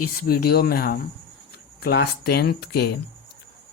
इस वीडियो में हम क्लास 10th के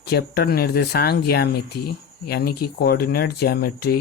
चैप्टर निर्देशांक ज्यामिति यानी कि कोऑर्डिनेट ज्योमेट्री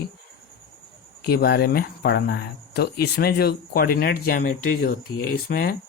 के बारे में पढ़ना है। तो इसमें जो कोऑर्डिनेट ज्योमेट्री जो होती है, इसमें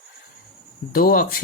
दो अक्ष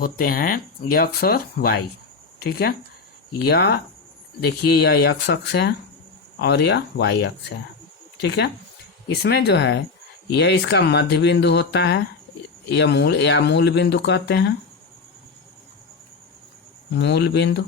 होते हैं, एक्स और वाई। ठीक है, यह देखिए, यह एक्स अक्ष है और यह वाई अक्ष है। ठीक है, इसमें जो है यह इसका मध्य बिंदु होता है, यह मूल बिंदु कहते हैं, मूल बिंदु।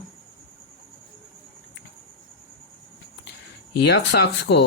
एक्स अक्ष को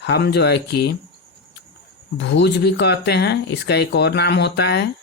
हम जो है कि भुज भी कहते हैं, इसका एक और नाम होता है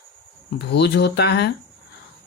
भुज होता है।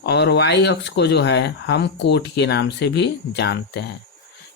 और वाई अक्ष को जो है हम कोटि के नाम से भी जानते हैं,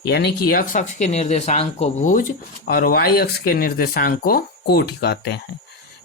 यानी कि एक्स अक्ष के निर्देशांक को भुज और वाई अक्ष के निर्देशांक को कोटि कहते हैं।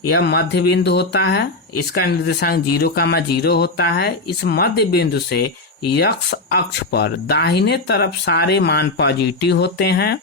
यह मध्य बिंदु होता है, इसका निर्देशांक 0,0 होता है। इस मध्य बिंदु से एक्स अक्ष पर दाहिने तरफ सारे मान पॉजिटिव होते हैं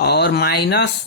और माइनस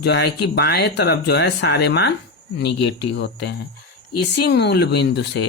जो है कि बाएं तरफ जो है सारे मान निगेटिव होते हैं। इसी मूल बिंदु से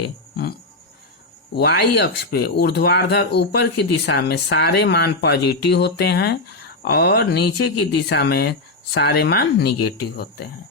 वाई अक्ष पे ऊर्ध्वाधर ऊपर की दिशा में सारे मान पॉजिटिव होते हैं और नीचे की दिशा में सारे मान निगेटिव होते हैं।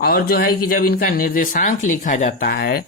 और जो है कि जब इनका निर्देशांक लिखा जाता है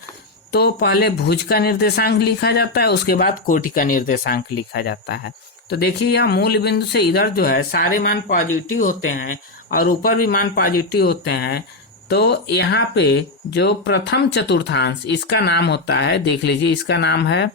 तो पहले भुज का निर्देशांक लिखा जाता है, उसके बाद कोटि का निर्देशांक लिखा जाता है। तो देखिए, यह मूल बिंदु से इधर जो है सारे मान पॉजिटिव होते हैं और ऊपर भी मान पॉजिटिव होते हैं। तो यहाँ पे जो प्रथम चतुर्थांश, इसका नाम होता है, देख लीजिए, इसका नाम है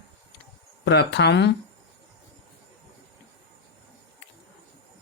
प्रथम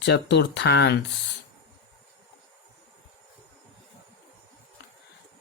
चतुर्थांश।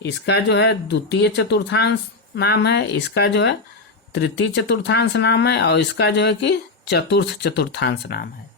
इसका जो है द्वितीय चतुर्थांश नाम है, इसका जो है तृतीय चतुर्थांश नाम है और इसका जो है कि चतुर्थ चतुर्थांश नाम है।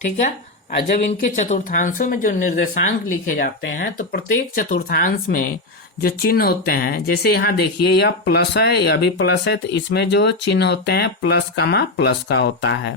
ठीक है, और जब इनके चतुर्थांशों में जो निर्देशांक लिखे जाते हैं तो प्रत्येक चतुर्थांश में जो चिन्ह होते हैं, जैसे यहाँ देखिए, यह प्लस है, यह भी प्लस है, तो इसमें जो चिन्ह होते हैं प्लस कामा प्लस का होता है।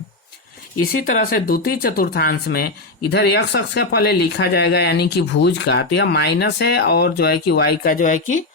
इसी तरह से द्वितीय चतुर्थांश में इधर एक्स अक्ष का पहले लिखा जाएगा यानी कि भुज का, तो यह माइनस है और जो है कि वाई का जो है कि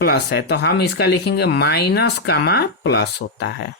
प्लस है, तो हम इसका लिखेंगे माइनस कामा प्लस होता है।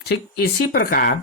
ठीक, इसी प्रकार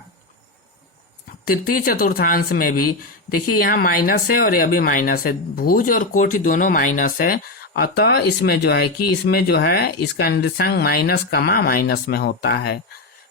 तृतीय चतुर्थांश में भी देखिए, यहाँ माइनस है और यह भी माइनस है, भुज और कोटि दोनों माइनस है, अतः इसमें जो है कि इसमें जो है इसका निर्देशांक माइनस कामा माइनस में होता है।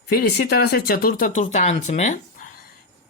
फिर इसी तरह से चतुर्थ चतुर्थांश में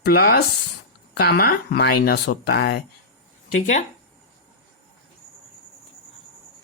प्लस कामा माइनस होता है। ठीक है,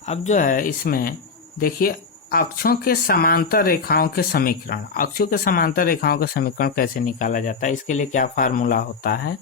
अब जो है इसमें देखिए, अक्षों के समांतर रेखाओं के समीकरण, अक्षों के समांतर रेखाओं का समीकरण कैसे निकाला जाता है, इसके लिए क्या फार्मूला होता है।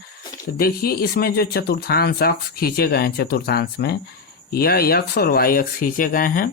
तो देखिए, इसमें जो चतुर्थांश अक्ष खींचे गए हैं चतुर्थांश में, यह एक्स और वाई अक्ष खींचे गए हैं।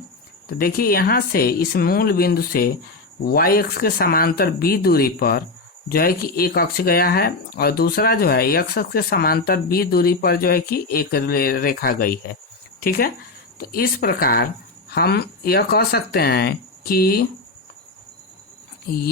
तो देखिए, यहाँ से इस मूल बिंदु से वाई अक्ष के समांतर बी दूरी पर जो है कि एक अक्ष गया है और दूसरा जो है एक्स अक्ष के समांतर बी दूरी पर जो है कि एक रेखा गई है। ठीक है, तो इस प्रकार हम यह कह सकते हैं कि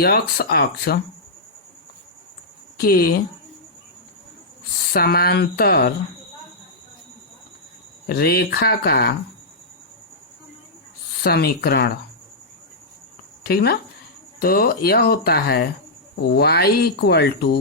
एक्स अक्ष के समांतर रेखा का समीकरण, ठीक ना, तो यह होता है y इक्वल टू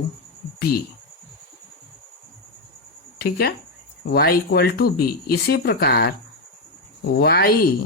बी। ठीक है, y इक्वल टू बी। इसी प्रकार y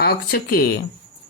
अक्ष के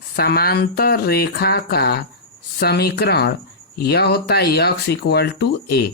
समांतर रेखा का समीकरण यह होता है x इक्वल टू a,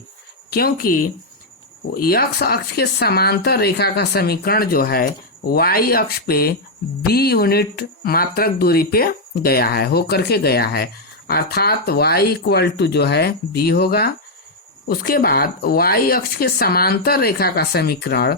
क्योंकि x अक्ष के समांतर रेखा का समीकरण जो है y अक्ष पे b यूनिट मात्रक दूरी पे गया है, होकर के गया है, अर्थात y इक्वल टू जो है b होगा। उसके बाद y अक्ष के समांतर रेखा का समीकरण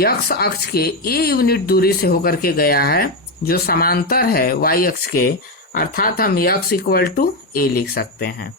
x अक्ष के a यूनिट दूरी से होकर के गया है, जो समांतर है y अक्ष के, अर्थात हम x इक्वल टू a लिख सकते हैं।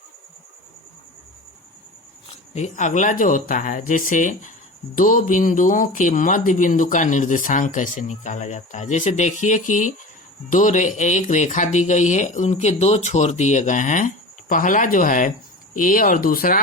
अगला जो होता है, जैसे दो बिंदुओं के मध्य बिंदु का निर्देशांक कैसे निकाला जाता है। जैसे देखिए कि एक रेखा दी गई है, उनके दो छोर दिए गए हैं, पहला जो है a और दूसरा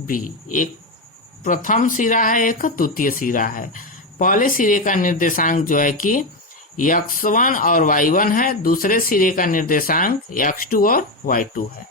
b, एक प्रथम सिरा है, एक द्वितीय सिरा है। पहले सिरे का निर्देशांक जो है कि x1 और y1 है, दूसरे सिरे का निर्देशांक x2 और y2 है।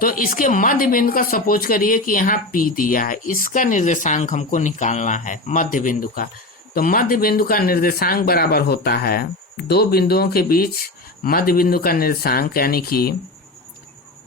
तो इसके मध्य बिंदु का सपोज करिए कि यहाँ P दिया है, इसका निर्देशांक हमको निकालना है मध्य बिंदु का। तो मध्य बिंदु का निर्देशांक बराबर होता है दो बिंदुओं के बीच मध्य बिंदु का निर्देशांक, यानी कि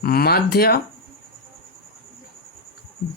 मध्य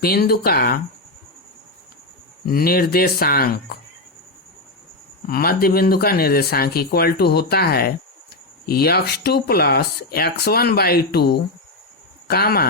बिंदु का निर्देशांक, मध्य बिंदु का निर्देशांक इक्वल टू होता है x2 प्लस x1/2 कामा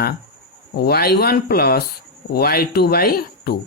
y1 प्लस y2/2,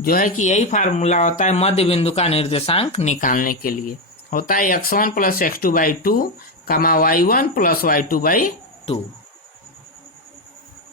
जो है कि यही फार्मूला होता है मध्य बिंदु का निर्देशांक निकालने के लिए। होता है x1 प्लस x2/2 कामा y1 प्लस y2/2।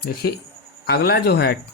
देखिए अगला जो है,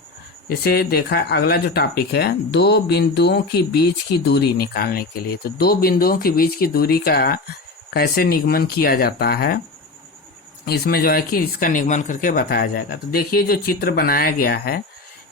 इसे देखा, अगला जो टॉपिक है दो बिंदुओं की बीच की दूरी निकालने के लिए। तो दो बिंदुओं के बीच की दूरी का कैसे निगमन किया जाता है, इसमें जो है कि इसका निगमन करके बताया जाएगा। तो देखिए जो चित्र बनाया गया है,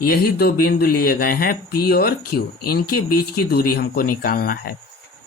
यही दो बिंदु लिए गए हैं P और Q, इनके बीच की दूरी हमको निकालना है।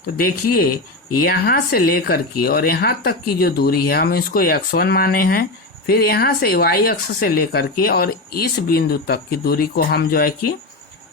तो देखिए यहाँ से लेकर के और यहाँ तक की जो दूरी है हम इसको x1 माने हैं, फिर यहाँ से y अक्ष से लेकर के और इस बिंदु तक की दूरी को हम जो है कि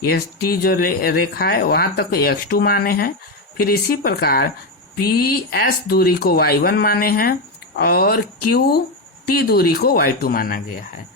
ST जो रेखा है वहाँ तक x2 माने हैं। फिर इसी प्रकार PS दूरी को y1 माने हैं और QT दूरी को y2 माना गया है।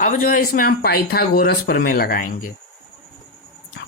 अब जो है इसमें हम पाइथागोरस प्रमेय लगाएंगे।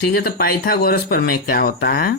ठीक है, तो पाइथागोरस प्रमेय क्या होता है?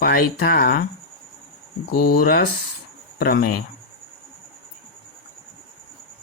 पाइथागोरस प्रमेय,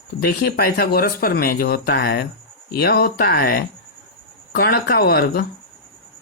तो देखिए पाइथागोरस प्रमेय जो होता है यह होता है कर्ण का वर्ग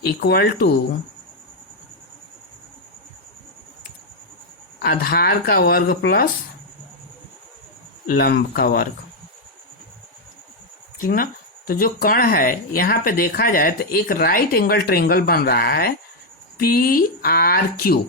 इक्वल टू आधार का वर्ग प्लस लंब का वर्ग। ठीक ना? तो जो कर्ण है यहाँ पे देखा जाए तो एक राइट एंगल ट्रायंगल बन रहा है PRQ।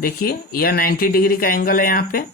देखिए यह 90 डिग्री का एंगल है यहाँ पे।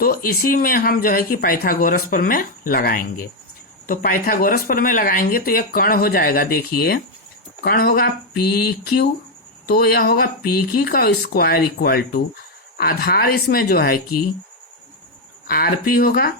तो इसी में हम जो है कि पाइथागोरस प्रमेय लगाएंगे। तो पाइथागोरस प्रमेय लगाएंगे तो यह कर्ण हो जाएगा। देखिए कर्ण होगा PQ, तो यह होगा PQ का स्क्वायर इक्वल टू आधार इसमें जो है कि RP होगा,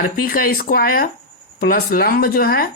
RP का स्क्वायर प्लस लंब जो है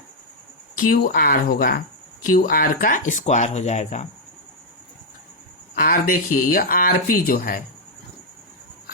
QR होगा, QR का स्क्वायर हो जाएगा। R देखिए यह RP जो है,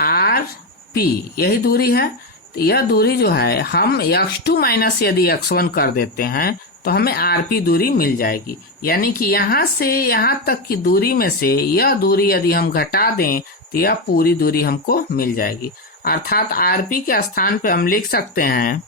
RP यही दूरी है। तो यह दूरी जो है हम x2 माइनस यदि x1 कर देते हैं तो हमें RP दूरी मिल जाएगी। यानी कि यहाँ से यहाँ तक की दूरी में से यह दूरी यदि हम घटा दें तो यह पूरी दूरी हमको मिल जाएगी। अर्थात RP के स्थान पे हम लिख सकते हैं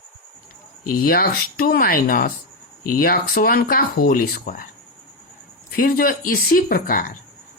x2 माइनस x1 का होल स्क्वायर। फिर जो इसी प्रकार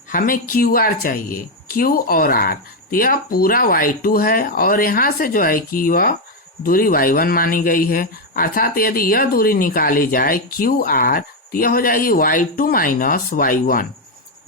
हमें QR चाहिए, Q और R, तो यह पूरा y2 है और यहाँ से जो है कि वह दूरी y1 मानी गई है। अर्थात यदि यह दूरी निकाली जाए QR तो यह हो जाएगी y2 माइनस y1।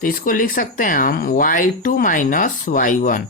तो इसको लिख सकते हैं हम y2 माइनस y1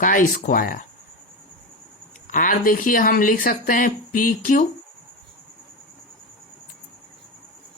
का स्क्वायर। R देखिए हम लिख सकते हैं PQ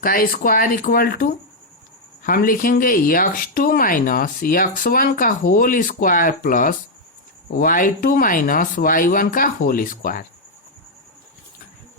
का स्क्वायर इक्वल टू हम लिखेंगे x2 माइनस x1 का whole square plus y2 minus y1 का होल स्क्वायर।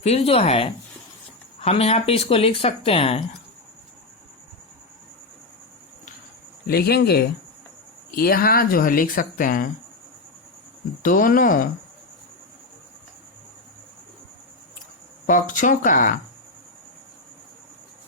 फिर जो है हम यहाँ पे इसको लिख सकते हैं, लिखेंगे यहाँ जो है लिख सकते हैं दोनों पक्षों का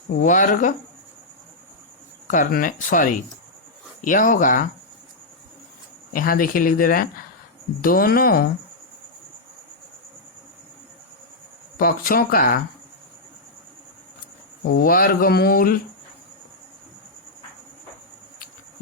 वर्ग करने, सॉरी यह होगा, यहाँ देखिए लिख दे रहे हैं दोनों पक्षों का वर्गमूल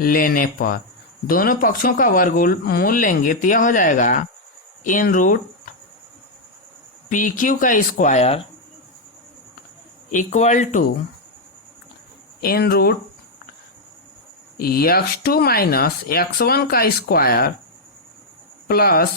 लेने पर, दोनों पक्षों का वर्गमूल लेंगे तो यह हो जाएगा इन रूट PQ का square equal to in root x2 minus x1 का square plus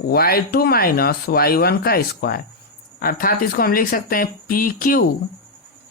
y2 minus y1 का स्क्वायर। अर्थात इसको हम लिख सकते हैं PQ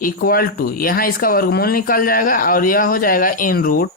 इक्वल टू, यहाँ इसका वर्गमूल निकल जाएगा और यह हो जाएगा in root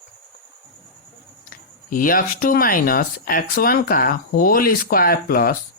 x2 minus x1 का whole square plus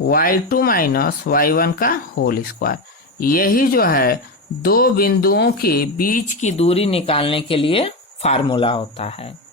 y2 minus y1 का होल स्क्वायर। यही जो है दो बिंदुओं के बीच की दूरी निकालने के लिए फार्मूला होता है।